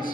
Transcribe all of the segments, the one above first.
Hello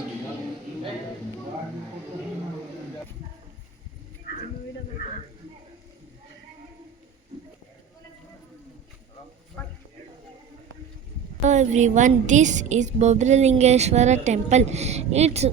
everyone, this is Bobralingeshwara Temple. It's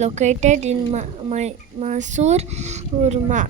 located in Mysore, Urma.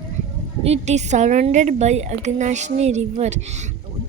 It is surrounded by Agnashni River.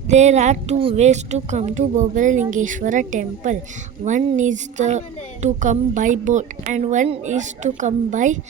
There are two ways to come to Bobralingeshwara Temple. One is to come by boat, and one is to come by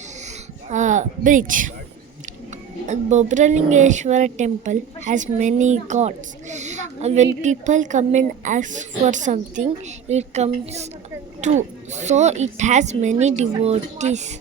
bridge. Bobralingeshwara temple has many gods. When people come and ask for something, it comes true. So it has many devotees.